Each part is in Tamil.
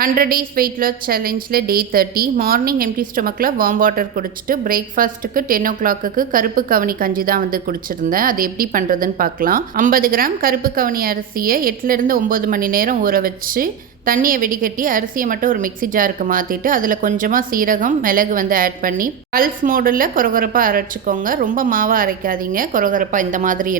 100 days weight loss challengeல டே 30 மார்னிங் எம்டி ஸ்டொமக்கில் வார்ம் வாட்டர் குடிச்சிட்டு பிரேக்ஃபாஸ்ட்டுக்கு 10 o'clockக்கு கருப்பு கவனி கஞ்சி தான் வந்து குடிச்சிருந்தேன். அது எப்படி பண்ணுறதுன்னு பார்க்கலாம். 50 கிராம் கருப்பு கவனி அரிசியை 8லேருந்து 9 மணி நேரம் ஊற வச்சு தண்ணியை வெடிகட்டி அரிசியை மட்டும் ஒரு மிக்சி ஜாருக்கு மாற்றிட்டு அதில் கொஞ்சமாக சீரகம் மிளகு வந்து ஆட் பண்ணி பல்ஸ் மோடில் கொரகொரப்பாக அரைச்சிக்கோங்க. ரொம்ப மாவாக அரைக்காதீங்க, கொரகொரப்பாக இந்த மாதிரி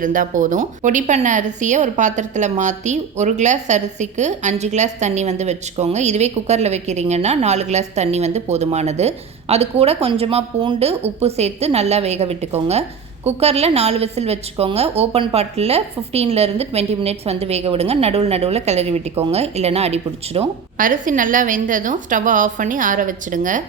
இருந்தால் போதும். பொடி பண்ண அரிசியை ஒரு பாத்திரத்தில் மாற்றி 1 கிளாஸ் அரிசிக்கு 5 கிளாஸ் தண்ணி வந்து வச்சுக்கோங்க. இதுவே குக்கரில் வைக்கிறீங்கன்னா 4 கிளாஸ் தண்ணி வந்து போதுமானது. அது கூட கொஞ்சமாக பூண்டு உப்பு சேர்த்து நல்லா வேக விட்டுக்கோங்க. குக்கரில் 4 விசில் வச்சுக்கோங்க. ஓப்பன் பாட்டில் 15லேருந்து 20 மினிட்ஸ் வந்து வேக விடுங்க. நடுவில் கிளறி விட்டுக்கோங்க, இல்லைனா அடி பிடிச்சிடும். அரிசி நல்லா வெந்ததும் ஸ்டவ்வை ஆஃப் பண்ணி ஆற வச்சுடுங்க.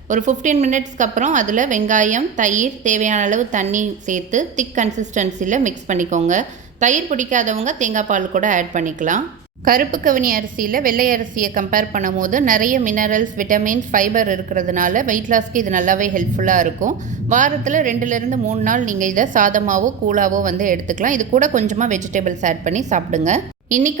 ஒரு 15 மினிட்ஸ்க்கு அப்புறம் அதில் வெங்காயம், தயிர், தேவையான அளவு தண்ணி சேர்த்து திக் கன்சிஸ்டன்சியில் மிக்ஸ் பண்ணிக்கோங்க. தயிர் பிடிக்காதவங்க தேங்காய் பால் கூட ஆட் பண்ணிக்கலாம். கருப்பு கவனி அரிசியில் வெள்ளை அரிசியை கம்பேர் பண்ணும்போது நிறைய மினரல்ஸ், விட்டமின்ஸ், ஃபைபர் இருக்கிறதுனால வெயிட் லாஸ்க்கு இது நல்லாவே ஹெல்ப்ஃபுல்லாக இருக்கும். வாரத்தில் 2லேருந்து 3 நாள் நீங்கள் இதை சாதமாகவோ கூழாவோ வந்து எடுத்துக்கலாம். இது கூட கொஞ்சமாக வெஜிடபிள்ஸ் ஆட் பண்ணி சாப்பிடுங்க. இன்றைக்கி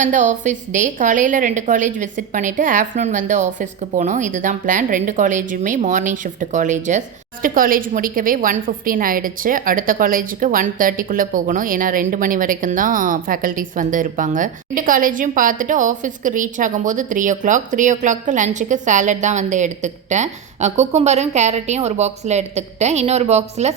வந்து ஆஃபீஸ் டே. காலையில் 2 காலேஜ் விசிட் பண்ணிவிட்டு ஆஃப்டர்நூன் வந்து ஆஃபீஸ்க்கு போனோம். இதுதான் பிளான். 2 காலேஜுமே morning shift colleges. First college முடிக்கவே 1:15 ஆகிடுச்சு. அடுத்த காலேஜுக்கு 1:30க்குள்ளே போகணும். ஏன்னா 2 மணி வரைக்கும் தான் ஃபேக்கல்ட்டிஸ் வந்து இருப்பாங்க. 2 காலேஜையும் பார்த்துட்டு ஆஃபீஸ்க்கு ரீச் ஆகும்போது 3 o'clock. 3 o'clockக்கு லஞ்சுக்கு சாலட் தான் வந்து எடுத்துக்கிட்டேன். குக்கும்பரும் கேரட்டையும் ஒரு பாக்ஸில் எடுத்துக்கிட்டேன். இன்னொரு பாக்ஸில்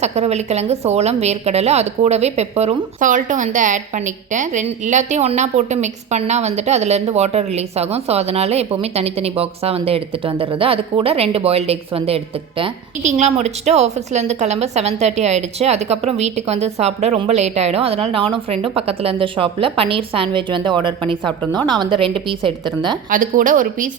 சக்கரவள்ளி கிழங்கு, சோளம், வேர்க்கடலை, அது கூடவே பெப்பரும் சால்ட்டும் வந்து ஆட் பண்ணிக்கிட்டேன். எல்லாத்தையும் ஒன்றா போட்டு மிக்ஸ் பண்ணால் வந்துட்டு அதுலேருந்து வாட்டர் ரிலீஸ் ஆகும். ஸோ அதனால் எப்போவுமே தனித்தனி பாக்ஸாக வந்து எடுத்துகிட்டு வந்துடுறது. அது கூட 2 பாயில்டு எக்ஸ் வந்து எடுத்துக்கிட்டேன். மீட்டிங்லாம் முடிச்சுட்டு ஆஃபீஸ்லேருந்து கிளம்ப 7:30 ஆகிடுச்சு. அதுக்கப்புறம் வீட்டுக்கு வந்து சாப்பிட ரொம்ப லேட் ஆகிடும். அதனால் நானும் ஃப்ரெண்டும் பக்கத்தில் இருந்த ஷாப்பில் பன்னீர் சாண்ட்விச் வந்து ஆர்டர் பண்ணி சாப்பிட்ருந்தோம். நான் வந்து 2 பீஸ் எடுத்திருந்தேன். அது கூட ஒரு பீஸ்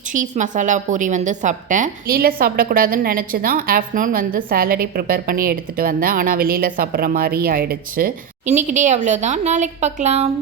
சீஸ் மசாலா பூரி வந்து சாப்பிட்டேன். வெளியில் சாப்பிடக்கூடாதுன்னு நினச்சி தான் ஆஃப்டர்நூன் வந்து சாலடே ப்ரிப்பேர் பண்ணி எடுத்துகிட்டு வந்தேன். ஆனால் வெளியில் சாப்பிட்ற மாதிரி ஆயிடுச்சு. இன்றைக்கி டே அவ்வளோதான். நாளைக்கு பார்க்கலாம்.